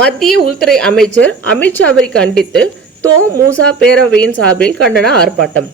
மத்திய உள்துறை அமைச்சர் அமித்ஷாவை கண்டித்து தொமுச பேரவையின் சார்பில் கண்டன ஆர்ப்பாட்டம்.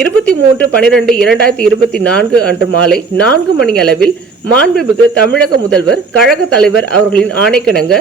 23/12/2024 அன்று மாலை 4 மணி அளவில் மாண்புமிகு தமிழக முதல்வர் கழக தலைவர் அவர்களின் ஆணைக்கிணங்க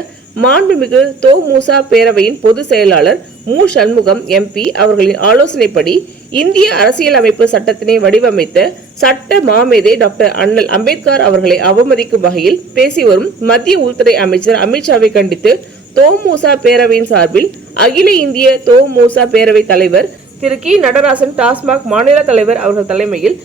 மாண்புமிகு தொமுச பேரவையின் பொதுச் செயலாளர் மு. சண்முகம் MP அவர்களின் ஆலோசனைப்படி இந்திய அரசியலமைப்பு சட்டத்தினை வடிவமைத்த சட்ட மாமேதை டாக்டர் அண்ணல் அம்பேத்கர் அவர்களை அவமதிக்கும் வகையில் பேசி வரும் மத்திய உள்துறை அமைச்சர் அமித்ஷாவை கண்டித்து தொமுச பேரவையின் சார்பில் அகில இந்திய தொமுச பேரவை தலைவர் திரு கி. நடராசன் டாஸ்மாக் மாநில தலைவர் அவர்கள் தலைமையில்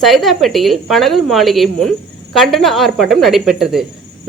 சைதாப்பேட்டையில் பனகல் மாளிகை முன் கண்டன ஆர்ப்பாட்டம் நடைபெற்றது.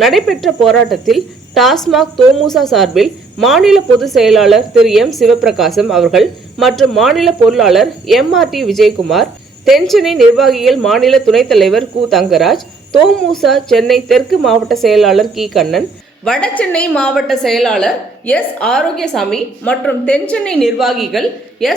நடைபெற்ற போராட்டத்தில் டாஸ்மாக் தொமுச சார்பில் மாநில பொதுச் செயலாளர் திரு M. சிவபிரகாசம் அவர்கள் மற்றும் மாநில பொருளாளர் MRT விஜயகுமார், தென்சென்னை நிர்வாகிகள் மாநில துணைத் தலைவர் கு. தங்கராஜ், தொமுச சென்னை தெற்கு மாவட்ட செயலாளர் கி. கண்ணன், வடசென்னை மாவட்ட செயலாளர் S. ஆரோக்கியசாமி மற்றும் தென்சென்னை நிர்வாகிகள்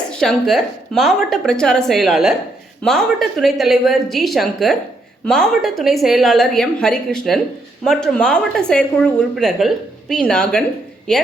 S. சங்கர், மாவட்ட பிரச்சார செயலாளர், மாவட்ட துணைத் தலைவர் G. சங்கர், மாவட்ட துணை செயலாளர் M. ஹரிகிருஷ்ணன் மற்றும் மாவட்ட செயற்குழு உறுப்பினர்கள் P. Nagan,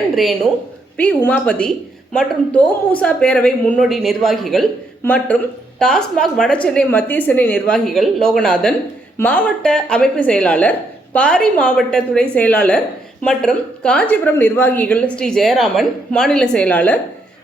N. Renu, P. Umapathi மற்றும் தொமுச பேரவை முன்னோடி நிர்வாகிகள் மற்றும் டாஸ்மாக் வடசென்னை மத்திய சென்னை நிர்வாகிகள் லோகநாதன், மாவட்ட அமைப்பு செயலாளர், பாரி மாவட்ட துணை செயலாளர் மற்றும் காஞ்சிபுரம் நிர்வாகிகள் ஸ்ரீ ஜெயராமன், மாநில செயலாளர்,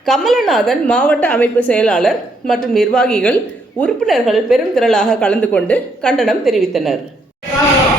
கமலநாதன், மாவட்ட அமைப்பு செயலாளர் மற்றும் நிர்வாகிகள் உறுப்பினர்கள் பெரும் திரளாக கலந்து கொண்டு கண்டனம் தெரிவித்தனர்.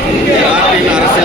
ஒன்றிய அரசே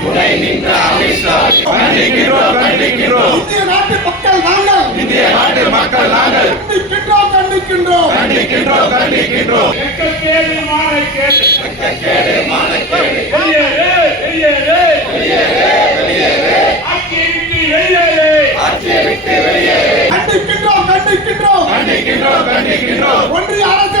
மோடி அரசே,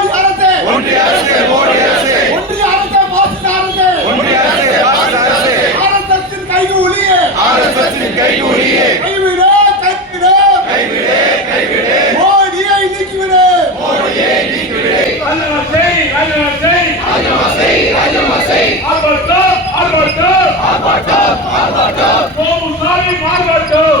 ஒன்றிய அரசே மோடி அரசே, ஒன்றிய அரசே பாசிச அரசே, ஒன்றிய அரசே பாசிச அரசே, ஆர்எஸ்எஸ்ஸின் கைகூலியே, ஆர்எஸ்எஸ்ஸின் கைகூலியே, கைவிடு கைவிடு கைவிடு கைவிடு, மோடியை நீக்கிவிடு, மோடியை நீக்கிவிடு, ராஜினாமா செய், ராஜினாமா செய், ராஜினாமா செய், ராஜினாமா செய், ஆர்ப்பாட்டம் ஆர்ப்பாட்டம் ஆர்ப்பாட்டம் ஆர்ப்பாட்டம், தொமுசவின் ஆர்ப்பாட்டம்,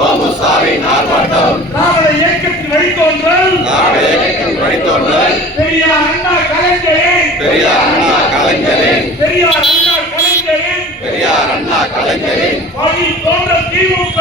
தொமுசவின் ஆர்ப்பாட்டம், திராவிட இயக்கத்தின் வழித்தோன்றல், திராவிட இயக்கத்தின் வழித்தோன்றல், பெரியார் அண்ணா கலைஞரின், பெரியார் அண்ணா கலைஞரின், பெரியார் அண்ணா கலைஞரின், பெரியார் அண்ணா கலைஞரின் வழி தோன்றல் திமுக,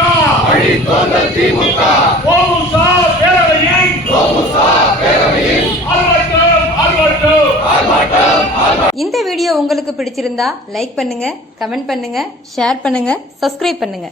வழி தோன்றல் திமுக, தொமுச பேரவையின், தொமுச பேரவையின் ஆர்ப்பாட்டம் ஆர்ப்பாட்டம் ஆர்ப்பாட்டம் ஆர்ப்பாட்டம். இந்த வீடியோ உங்களுக்கு பிடிச்சிருந்தா லைக் பண்ணுங்க, கமெண்ட் பண்ணுங்க, ஷேர் பண்ணுங்க, சப்ஸ்கிரைப் பண்ணுங்க.